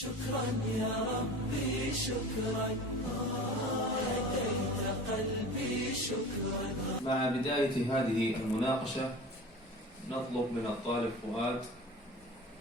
شكرا يا ربي شكرا، هديت قلبي شكرا. مع بداية هذه المناقشة نطلب من الطالب فؤاد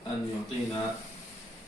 أن يعطينا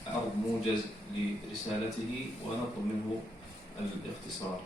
عرض موجز لرسالته ونطلب منه الاختصار.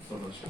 تفضل شيخ.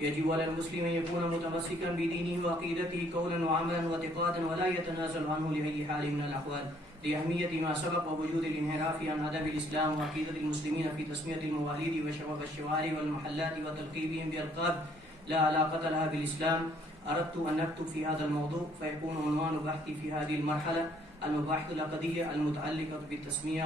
يجب على المسلم أن يكون متمسكا بدينه وعقيدته قولا وعملا واعتقادا ولا يتنازل عنه لأي حال من الأحوال، لأهمية ما سبق ووجود الانحراف عن أدب الإسلام وعقيدة المسلمين في تسمية المواليد وشباب الشوارع والمحلات وتلقيبهم بألقاب لا علاقة لها بالإسلام. أردت أن أكتب في هذا الموضوع فيكون عنوان بحثي في هذه المرحلة المباحث العقدية المتعلقة بالتسمية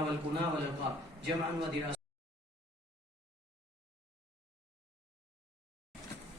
والكنى والألقاب جمعا ودراسة.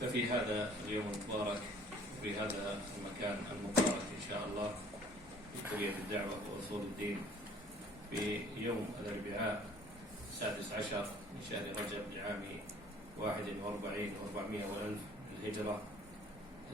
ففي هذا اليوم المبارك وفي هذا المكان المبارك إن شاء الله في كلية الدعوة وأصول الدين في يوم الأربعاء 16 من شهر رجب لعام 41 و400 والألف الهجرة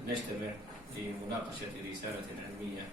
نجتمع لمناقشة رسالة علمية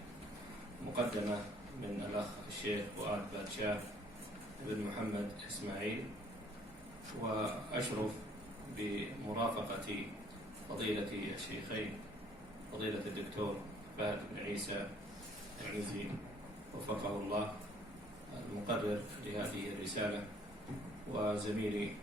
مقدمة من الأخ الشيخ فؤاد بادشاه بن محمد إسماعيل، وأشرف بمرافقة فضيلة الشيخين فضيلة الدكتور فهد بن عيسى العنزي وفقه الله المقرر لهذه الرسالة، وزميلي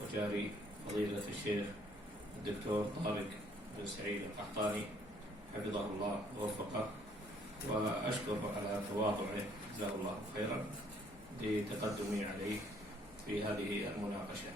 وجاري فضيلة الشيخ الدكتور طارق بن سعيد القحطاني حفظه الله ووفقه، وأشكر على تواضعه جزاه الله خيرا لتقدمي عليه في هذه المناقشة.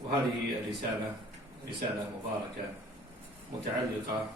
وهذه الرسالة رسالة مباركة متعلقة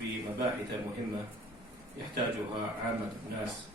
بمباحث مهمة يحتاجها عامة الناس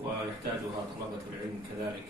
ويحتاجها طلبة العلم كذلك،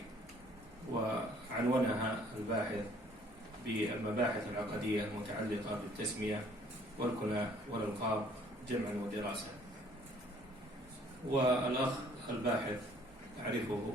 وعنونها الباحث بالمباحث العقدية المتعلقة بالتسمية والكنى والألقاب جمعا ودراسة. والأخ الباحث أعرفه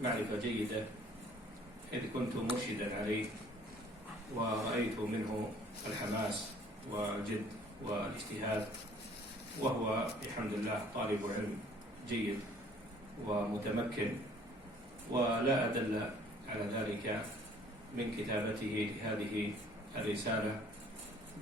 معرفة جيدة إذ كنت مرشدا عليه ورأيت منه الحماس والجد والاجتهاد، وهو بحمد الله طالب علم جيد ومتمكن، ولا أدل على ذلك من كتابته لهذه الرسالة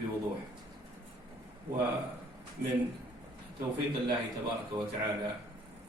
بوضوح. ومن توفيق الله تبارك وتعالى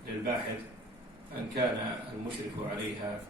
للباحث أن كان المشرف عليها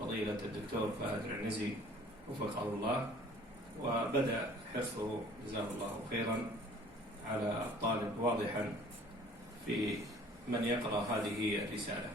فضيلة الدكتور فهد العنزي وفقه الله، وبدأ حرصه جزاه الله خيرا على الطالب واضحا في من يقرأ هذه الرسالة.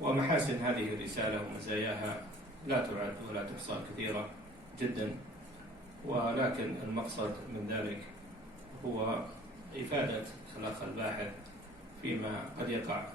ومحاسن هذه الرسالة ومزاياها لا تعد ولا تحصى كثيرة جدا، ولكن المقصد من ذلك هو إفادة الأخ الباحث فيما قد يقع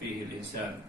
فيه الإنسان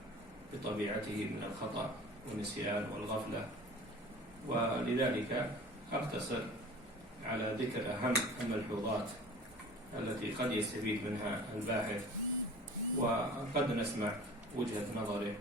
بطبيعته من الخطأ والنسيان والغفلة، ولذلك أقتصر على ذكر أهم الملحوظات التي قد يستفيد منها الباحث، وقد نسمع وجهة نظره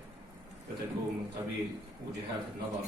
فتكون من قبيل وجهات النظر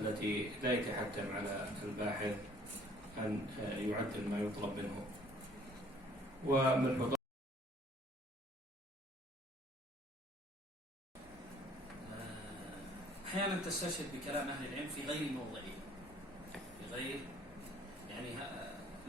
التي لا يتحتم على الباحث أن يعدل ما يطلب منه. وملحوظات أحيانا تستشهد بكلام أهل العلم في غير موضعه، في غير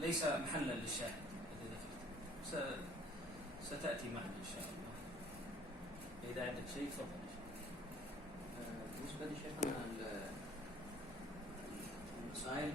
ليس محلا للشاهد الذي ذكرته. ستأتي معنا إن شاء الله. إذا عندك شيء تفضل. بالنسبة لشيخنا المسائل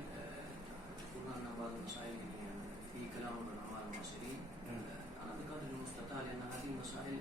قلنا أن بعض المسائل في كلام العلماء المعاصرين، أنا بقدر المستطاع لأن هذه المسائل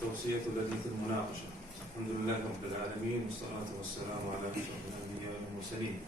توصية التي في المناقشة. الحمد لله رب العالمين والصلاة والسلام على أشرف الأنبياء والمرسلين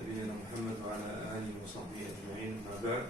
نبينا محمد وعلى آله وصحبه أجمعين. ما بعد،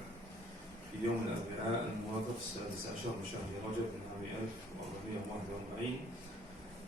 في يوم الأربعاء الموافق 16 من شهر رجب من عام 1441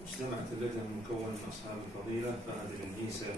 اجتمعت اللجنة المكونة من أصحاب الفضيلة فهد بن عيسى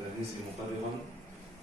العنزي مقررا،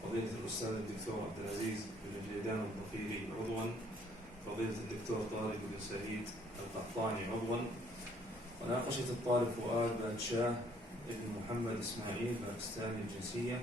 فضيلة الأستاذ الدكتور عبد العزيز بن جيدان الضفيري عضوا، فضيلة الدكتور طارق بن سعيد القحطاني عضوا، وناقشت الطالب فؤاد بادشاه ابن محمد إسماعيل باكستاني الجنسية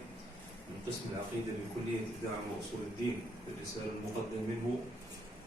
من قسم العقيدة بكلية الدعوة وأصول الدين، بالرسالة المقدمة منه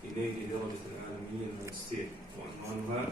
إليه لدرجة العالمية الماجستير، وعنوانها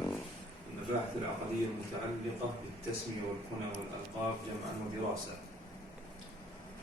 المباحث العقدية المتعلقة بالتسمية والكنى والألقاب جمعا ودراسة.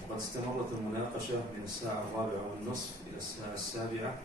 وقد استمرت المناقشة من الساعة 4:30 إلى الساعة 7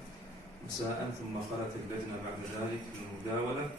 مساء، ثم خلت اللجنة بعد ذلك للمداولة،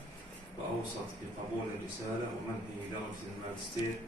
وأوصت بقبول الرسالة ومنحه درجة الماجستير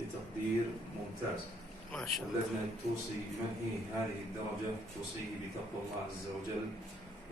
بتقدير ممتاز. ما شاء الله. واللجنة توصي بمنحه هذه الدرجة، توصيه بتقوى الله عز وجل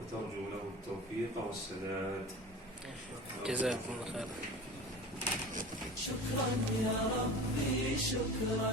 وترجو له التوفيق والسداد. جزاكم الله خير. شكرا يا ربي شكرا،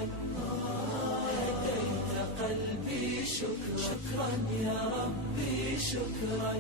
هديت قلبي شكرا. شكرا يا ربي شكرا،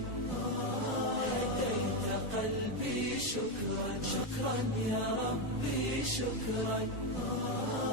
هديت قلبي شكرا. شكرا يا ربي شكرا،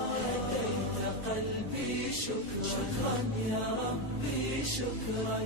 هديت قلبي شكرا. شكرا يا ربي شكرا،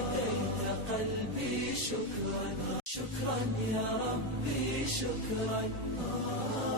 هديت قلبي شكرا. شكرا يا ربي شكرا،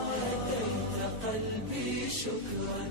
هديت قلبي شكرا.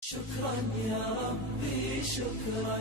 شكرا يا ربي شكرا،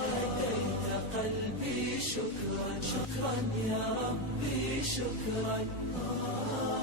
هديت قلبي شكرا. شكرا يا ربي شكرا،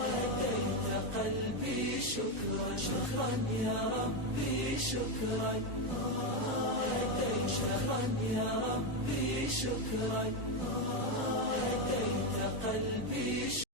هديت قلبي شكرا. شكرا يا ربي شكرا، هديت. شكرا يا ربي شكرا، هديت قلبي شكرا.